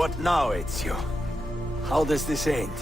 What now, Ezio? How does this end?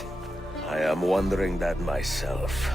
I am wondering that myself.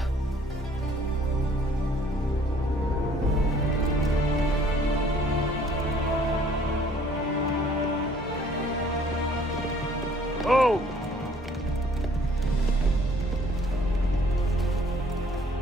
Oh!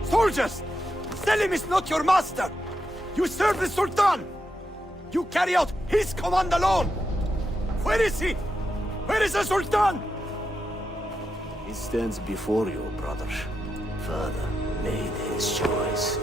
Soldiers! Selim is not your master! You serve the Sultan! You carry out his command alone! Where is he? Where is the Sultan? He stands before you, brother. Father made his choice.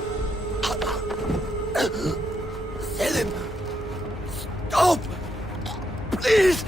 Selim! Stop! Please!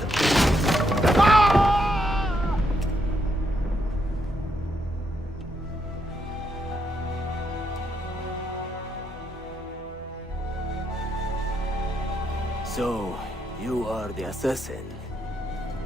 So, you are the assassin.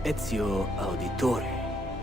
Ezio Auditore.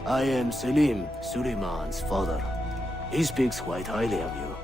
I am Selim, Suleiman's father. He speaks quite highly of you.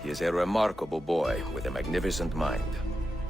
He is a remarkable boy with a magnificent mind.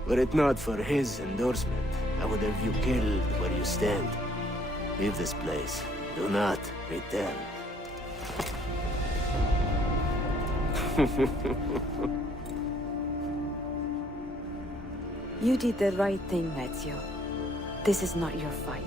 Were it not for his endorsement, I would have you killed where you stand. Leave this place. Do not return. You did the right thing, Ezio. This is not your fight.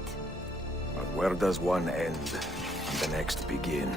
But where does one end and the next begin?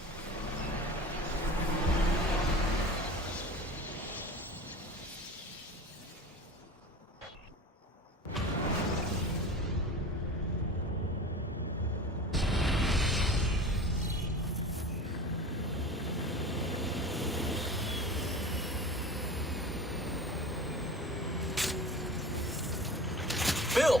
Bill,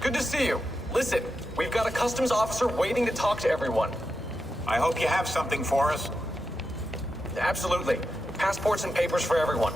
good to see you. Listen, we've got a customs officer waiting to talk to everyone. I hope you have something for us. Absolutely. Passports and papers for everyone.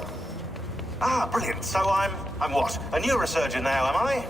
Ah, brilliant. So I'm what? A neurosurgeon now, am I?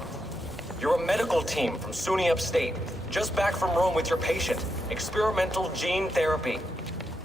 You're a medical team from SUNY Upstate. Just back from Rome with your patient. Experimental gene therapy.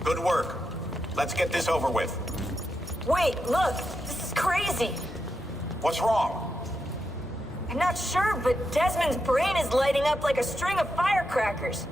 Good work. Let's get this over with. Wait, look! This is crazy! What's wrong? I'm not sure, but Desmond's brain is lighting up like a string of firecrackers.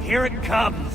Here it comes!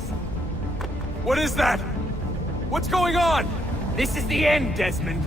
What is that? What's going on? This is the end, Desmond.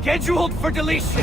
Scheduled for deletion.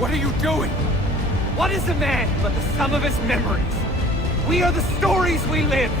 What are you doing? What is a man but the sum of his memories? We are the stories we live,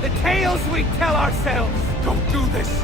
the tales we tell ourselves. Don't do this!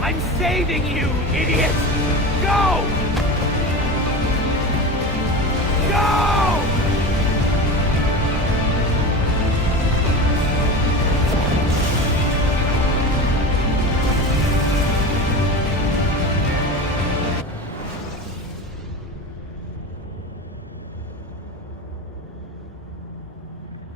I'm saving you, idiot! Go! Go!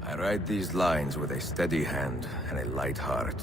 I write these lines with a steady hand and a light heart.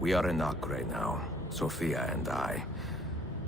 We are in Acre now, Sofia and I,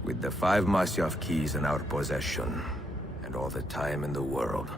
with the 5 Masyaf keys in our possession, and all the time in the world.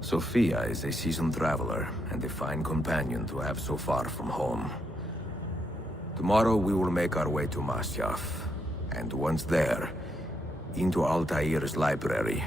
Sofia is a seasoned traveler, and a fine companion to have so far from home. Tomorrow we will make our way to Masyaf, and once there, into Altair's library,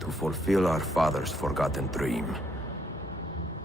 to fulfill our father's forgotten dream.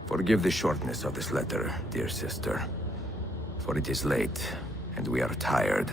Forgive the shortness of this letter, dear sister, for it is late, and we are tired.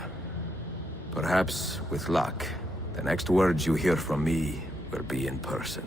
Perhaps, with luck, the next words you hear from me will be in person.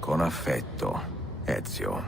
Con affetto, Ezio.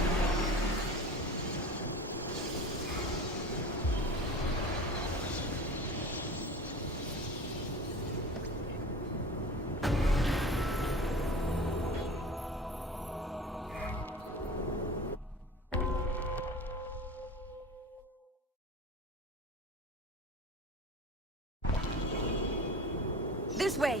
This way!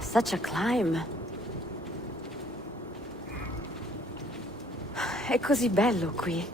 Such a climb. È così bello qui.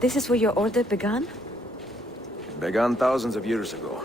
This is where your order began? It began thousands of years ago,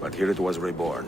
but here it was reborn.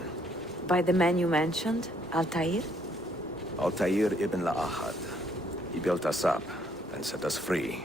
By the man you mentioned, Altair? Altair ibn La'ahad. He built us up and set us free.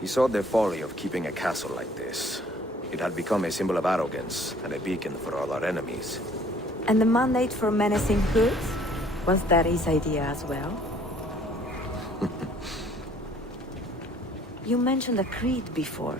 He saw the folly of keeping a castle like this. It had become a symbol of arrogance and a beacon for all our enemies. And the mandate for menacing hoods? Was that his idea as well? You mentioned a creed before.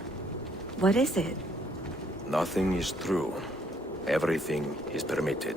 What is it? Nothing is true. Everything is permitted.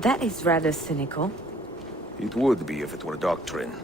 That is rather cynical. It would be if it were doctrine,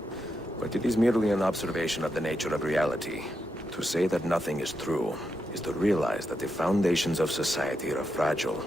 but it is merely an observation of the nature of reality. To say that nothing is true is to realize that the foundations of society are fragile,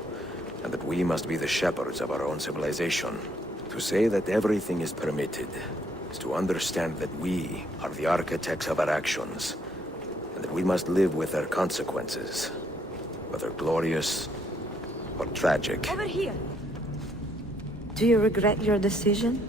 and that we must be the shepherds of our own civilization. To say that everything is permitted is to understand that we are the architects of our actions, and that we must live with their consequences, whether glorious or tragic. Over here! Do you regret your decision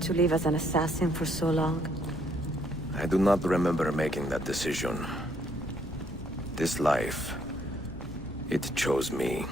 to live as an assassin for so long? I do not remember making that decision. This life, it chose me.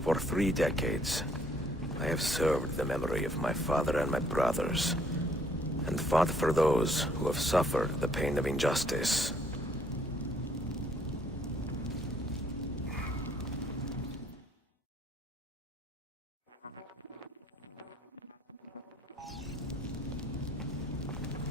For 3 decades, I have served the memory of my father and my brothers, and fought for those who have suffered the pain of injustice.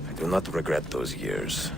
I do not regret those years,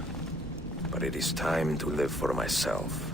but it is time to live for myself,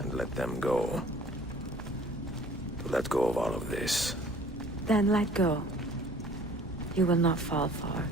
and let them go. To let go of all of this. Then let go. You will not fall far.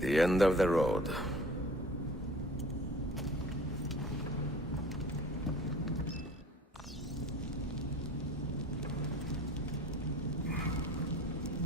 The end of the road.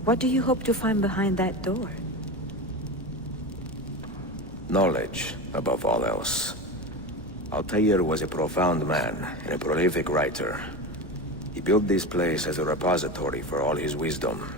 What do you hope to find behind that door? Knowledge, above all else. Altair was a profound man and a prolific writer. He built this place as a repository for all his wisdom.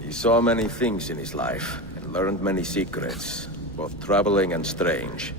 He saw many things in his life, and learned many secrets, both troubling and strange.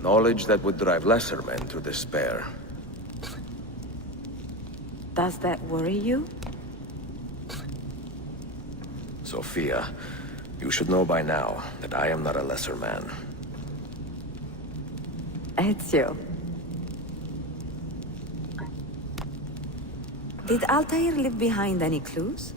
Knowledge that would drive lesser men to despair. Does that worry you? Sophia, you should know by now that I am not a lesser man. Ezio. Did Altair leave behind any clues?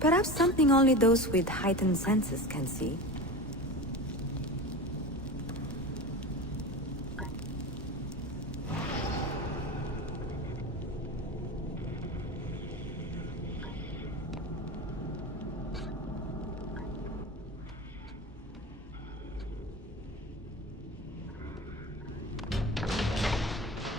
Perhaps something only those with heightened senses can see.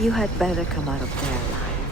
You had better come out of there alive.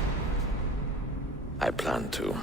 I plan to.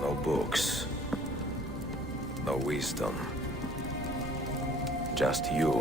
No books. No wisdom. just you,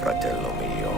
fratello mio.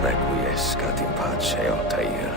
Requiescat in pace, Altair.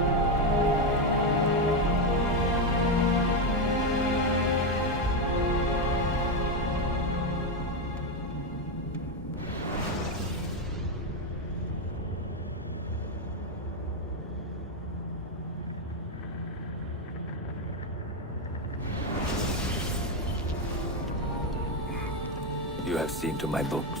You have seen to my books.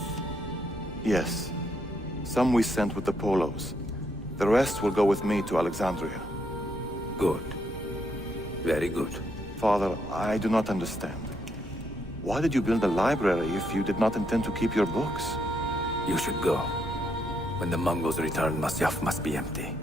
Yes. Some we sent with the Polos. The rest will go with me to Alexandria. Good. Very good. Father, I do not understand. Why did you build a library if you did not intend to keep your books? You should go. When the Mongols return, Masyaf must be empty.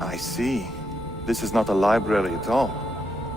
I see. This is not a library at all.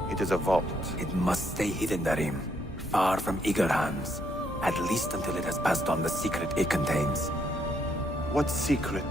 It is a vault. It must stay hidden, Darim. Far from eager hands. At least until it has passed on the secret it contains. What secret?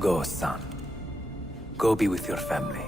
Go, son. Go be with your family.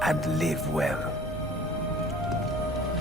And live well.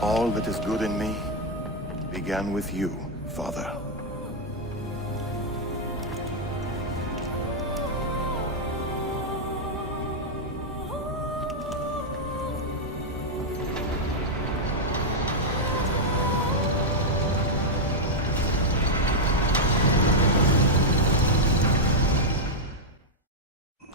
All that is good in me began with you, Father.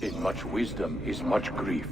In much wisdom is much grief,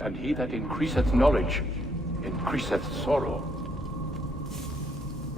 and he that increaseth knowledge increaseth sorrow.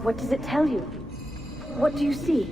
What does it tell you? What do you see?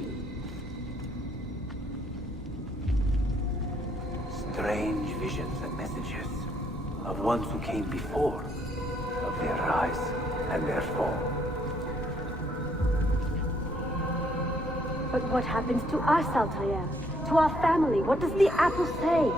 Strange visions and messages of ones who came before, of their rise and their fall. But what happens to us, Altair? To our family? What does the apple say?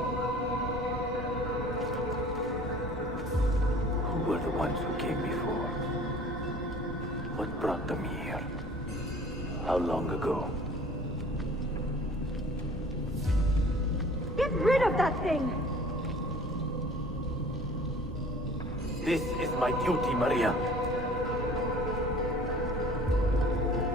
Who were the ones who came before? What brought them here? How long ago? Get rid of that thing! This is my duty, Maria.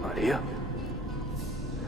Maria?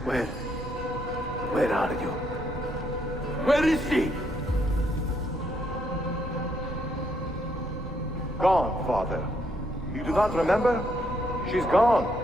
Where are you? Where is she? Gone, Father. You do not remember? She's gone.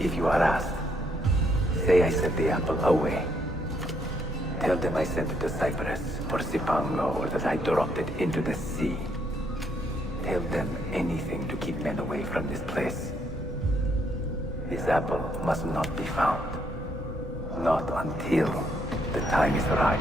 If you are asked, say I sent the apple away. Tell them I sent it to Cyprus or Zipango, or that I dropped it into the sea. Tell them anything to keep men away from this place. This apple must not be found. Not until the time is right.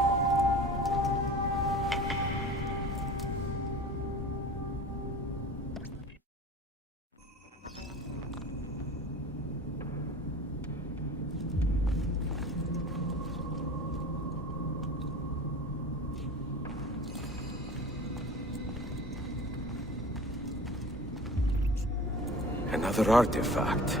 Another artifact.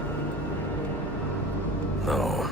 No.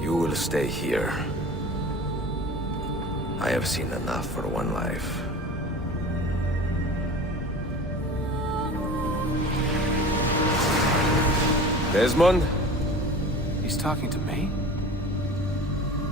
You will stay here. I have seen enough for one life. Desmond? He's talking to me?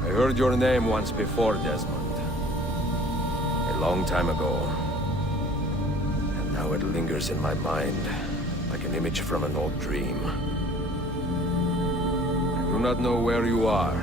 I heard your name once before, Desmond. A long time ago. And now it lingers in my mind, like an image from an old dream. I do not know where you are,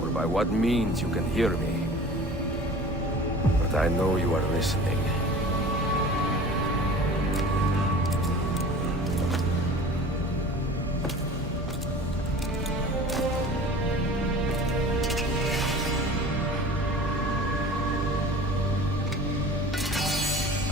or by what means you can hear me. But I know you are listening.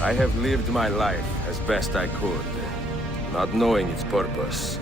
I have lived my life as best I could, not knowing its purpose,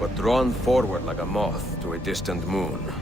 but drawn forward like a moth to a distant moon.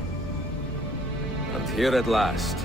And here at last,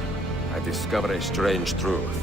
I discover a strange truth.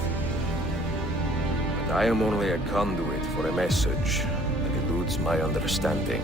That I am only a conduit for a message that eludes my understanding.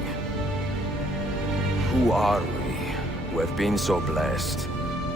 Who are we, who have been so blessed,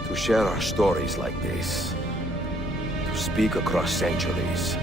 to share our stories like this? To speak across centuries.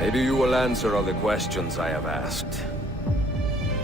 Maybe you will answer all the questions I have asked.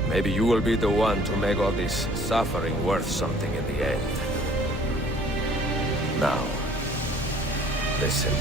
Maybe you will be the one to make all this suffering worth something in the end. Now, listen.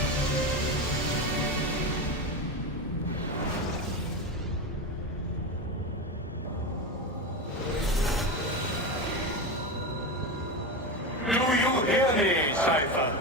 Do you hear me, Cypher?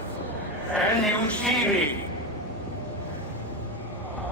Can you see me?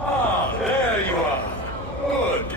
Ah, there you are. Good.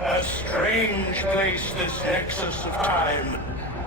A strange place, this nexus of time.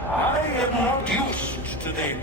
I am not used to the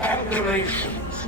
calculations.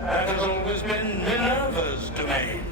That has always been Minerva's domain.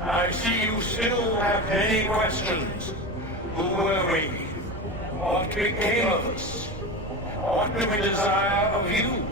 I see you still have many questions. Who were we? What became of us? What do we desire of you?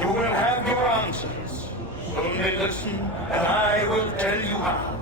You will have your answers. Only listen, and I will tell you how.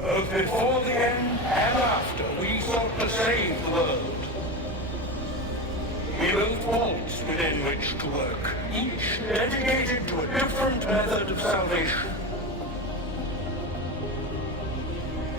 Both before the end and after, we sought to save the world. We built vaults within which to work, each dedicated to a different method of salvation.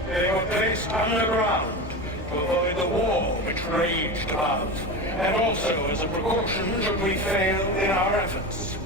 They were placed underground to avoid the war which raged above, and also as a precaution should we fail in our efforts.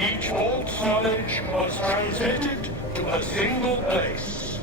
Each vault's knowledge was transmitted to a single place.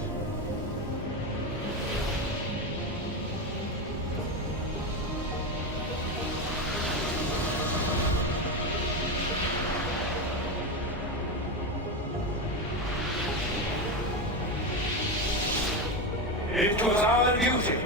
It was our duty,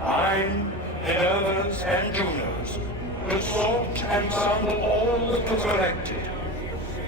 mine, Minerva's, and Juno's, to sort and sample all that was collected.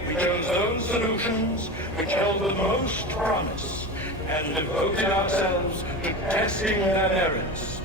We chose those solutions which held the most promise, and devoted ourselves to testing their merits.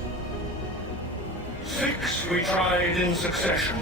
6 we tried in succession,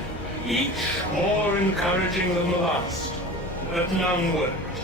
each more encouraging than the last, but none worked.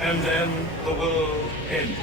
And then the world ended.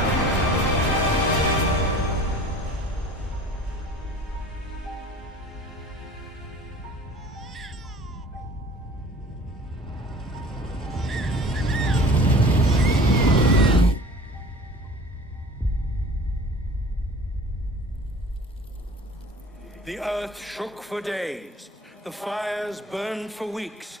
earth shook for days, the fires burned for weeks,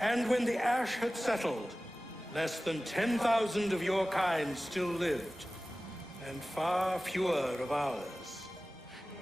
and when the ash had settled, less than 10,000 of your kind still lived, and far fewer of ours.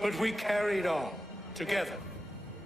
But we carried on, together,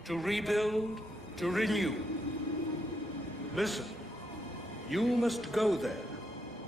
to rebuild, to renew. Listen, you must go there,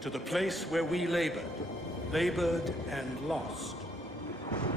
to the place where we labored and lost.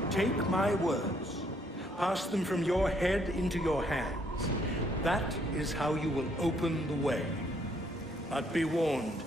Take my words, pass them from your head into your hands. That is how you will open the way. But be warned,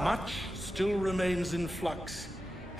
much still remains in flux,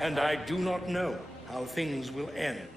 and I do not know how things will end,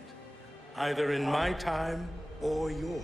either in my time or yours.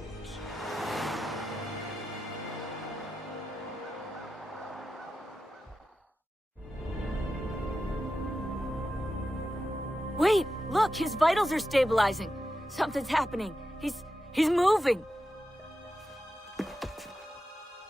Wait, look, his vitals are stabilizing. Something's happening. He's moving.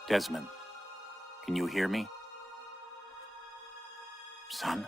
Desmond, can you hear me? Son?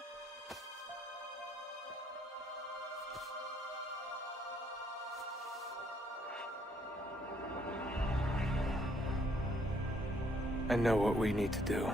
I know what we need to do.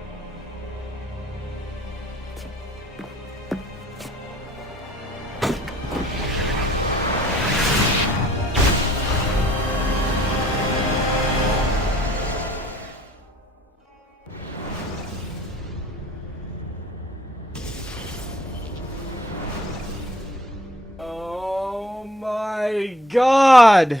Oh my God!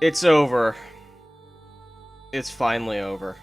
It's over. It's finally over.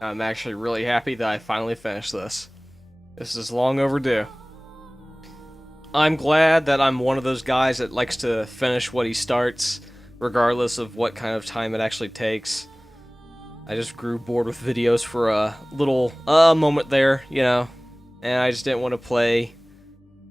I'm actually really happy that I finally finished this. This is long overdue. I'm glad that I'm one of those guys that likes to finish what he starts, regardless of what kind of time it actually takes. I just grew bored with videos for a little moment there, you know, and I just didn't want to play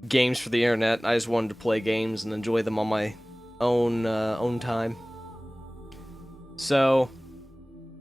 games for the internet. I just wanted to play games and enjoy them on my own time. So,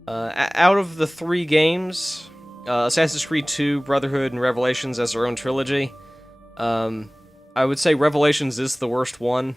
out of the 3 games, Assassin's Creed 2, Brotherhood, and Revelations as their own trilogy, I would say Revelations is the worst one.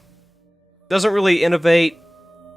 Doesn't really innovate.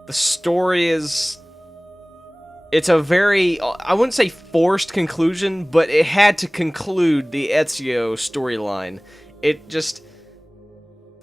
The story is... It's a very, I wouldn't say forced conclusion, but it had to conclude the Ezio storyline. It just...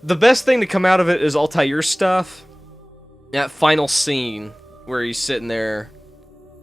The best thing to come out of it is Altair's stuff. That final scene where he's sitting there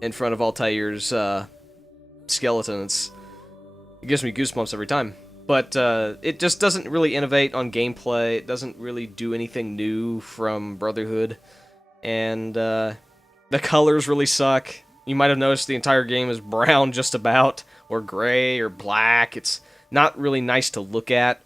in front of Altair's skeleton. It gives me goosebumps every time. But it just doesn't really innovate on gameplay. It doesn't really do anything new from Brotherhood. And the colors really suck. You might have noticed the entire game is brown just about, or gray, or black. It's not really nice to look at.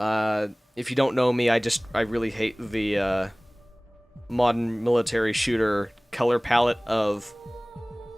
If you don't know me, I really hate the modern military shooter color palette of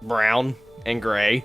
brown and gray.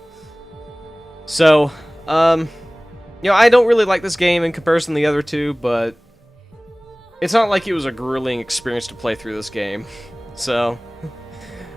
So, you know, I don't really like this game in comparison to the other two, but it's not like it was a grueling experience to play through this game. So,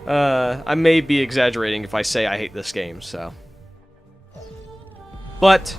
I may be exaggerating if I say I hate this game, so. But,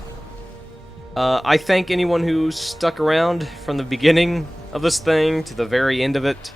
I thank anyone who stuck around from the beginning of this thing to the very end of it.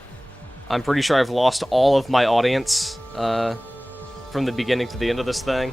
I'm pretty sure I've lost all of my audience from the beginning to the end of this thing.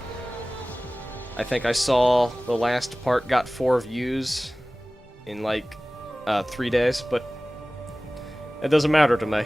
I think I saw the last part got 4 views in like 3 days, but it doesn't matter to me.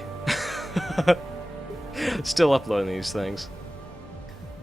Still uploading these things.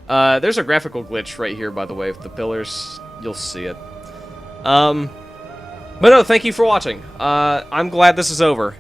There's a graphical glitch right here, by the way, with the pillars. You'll see it. But no, thank you for watching. I'm glad this is over.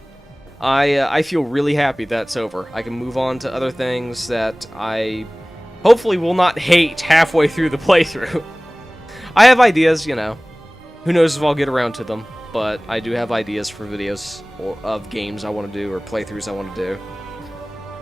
I feel really happy that it's over. I can move on to other things that I hopefully will not hate halfway through the playthrough. I have ideas, you know. Who knows if I'll get around to them, but I do have ideas for videos of games I want to do or playthroughs I want to do.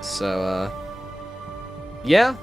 So, yeah.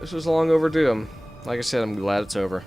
This was long overdue. Like I said, I'm glad it's over.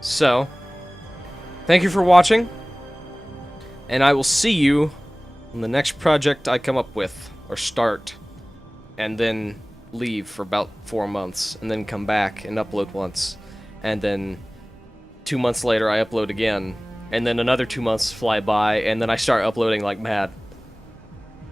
So, thank you for watching, and I will see you on the next project I come up with, or start, and then leave for about 4 months, and then come back and upload once, and then 2 months later I upload again, and then another 2 months fly by, and then I start uploading like mad.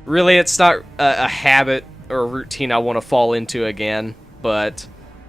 Really, it's not a habit or a routine I want to fall into again, but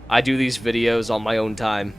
I do these videos on my own time.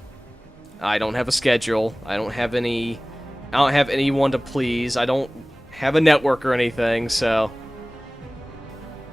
I don't have a schedule. I don't have anyone to please. I don't have a network or anything, so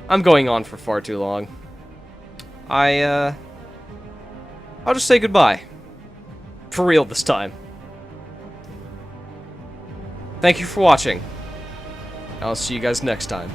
I'm going on for far too long. I'll just say goodbye. For real this time. Thank you for watching. I'll see you guys next time.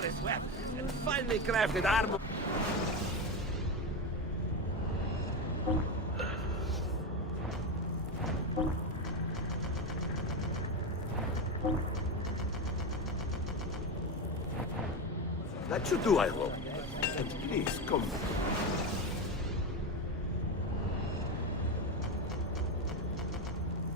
wondrous weapon and finely crafted armor. That should do, I hope.